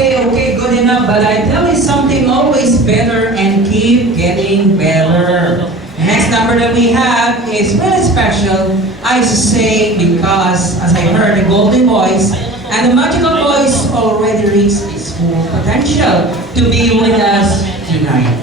Okay, good enough. But I tell you something, always better and keep getting better. Next number that we have is very special. I say because, as I heard, the golden voice and the magical voice already reached its full potential to be with us tonight.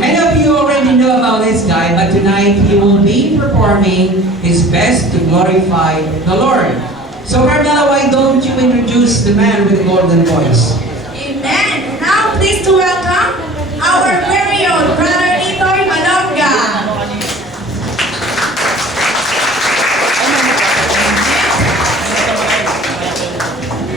Many of you already know about this guy, but tonight he will be performing his best to glorify the Lord. So Carmela, why don't you introduce the man with the golden voice? Amen. Now please to welcome our very own Brother Itoy Manonga.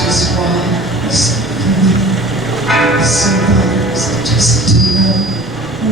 Just want sometimes just to know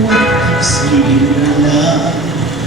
what keeps me in love.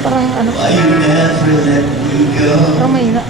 Parang ano, Why you never let me go? parang mahina.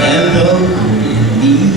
And though you need,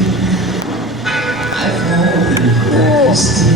I've fallen close to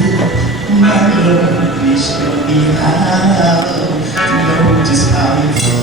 my Lord. Please show me how to know just how you feel.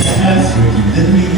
You have forgiven me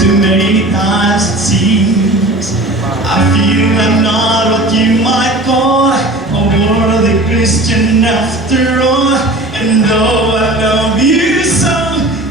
too many times it seems. I feel I'm not what you might call a worldly Christian after all. And though I love you so,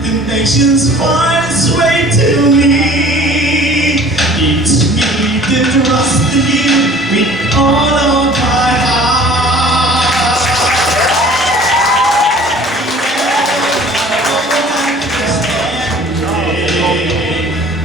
temptations find its way to me. Teach me to trust in you with all of my heart.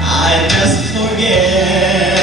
I just forget.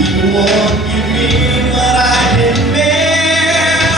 You won't give me what I can bear.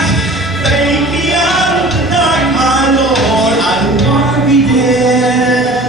Take me out of the dark, my Lord. I don't want to be there.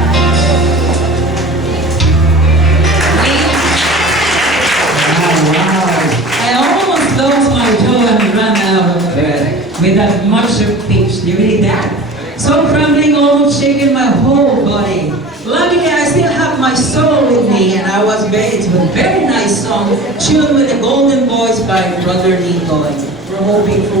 worship page. Do you read that? So trembling, almost shaking my whole body. Luckily, I still have my soul with me, and it's a very nice song, tuned with the golden voice by Brother Nitoy. We're hoping to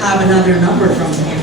have another number from him.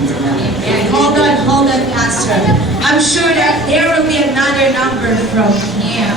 And hold on, Pastor. I'm sure that there will be another number from him.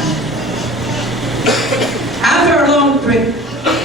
After a long trip,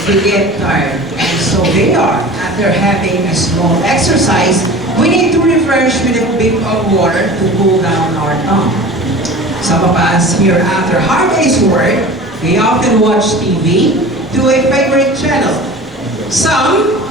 we get tired, and so they are. After having a small exercise, we need to refresh with a bit of water to cool down our tongue. Some of us here after hard day's work, we often watch TV to a favorite channel. Some,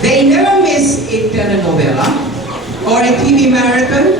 they never miss a telenovela or a TV marathon.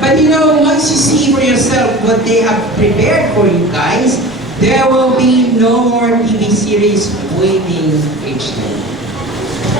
But you know, once you see for yourself what they have prepared for you guys, there will be no more TV series waiting each day.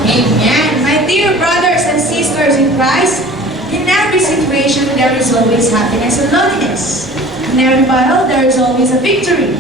Amen. My dear brothers and sisters in Christ, in every situation there is always happiness and loneliness. In every battle there is always a victory.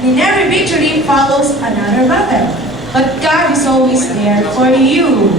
And in every victory follows another battle. But God is always there for you.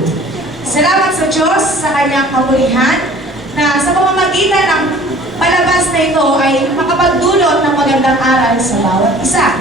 Salamat sa Diyos sa kanyang kabulihan na sa pamamagitan ng palabas na ito ay makapagdulot ng magandang aral sa bawat isa.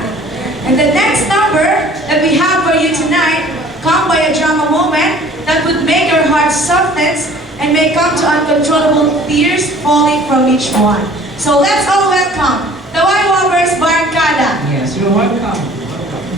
And the next number that we have for you tonight come by a drama moment that would make your heart soften and may come to uncontrollable tears falling from each one. So let's all welcome the White Walkers Barkada. Yes, you're welcome.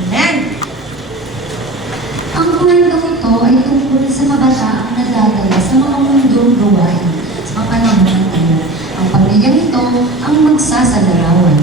Amen. Ang kwentong ito ay tungkol sa kabataang nadadala sa mga mundong gawain sa panahon ng ano. Ang pamilya nito ang magsasalarawan.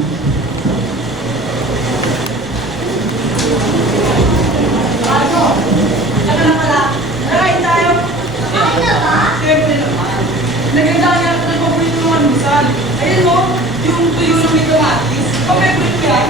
Naganda niya, nag-operate ng almusal. Ayun mo, yung tuyo ng may kamatis. Pa-favorite ko yan.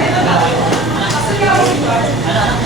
Ayun na ba? Asan niya ako diba? Anak,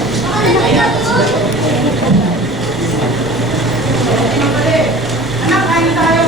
kain tayo.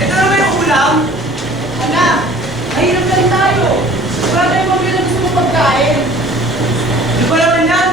Ito na ba yung ulam? Anak, mahirap lang tayo. Wala tayong pamilya na gusto mong pagkain. Di ba naman yan?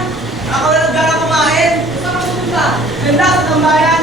Ako na nagdala kumain. Saan ka pupunta? Ganda sa tambayan.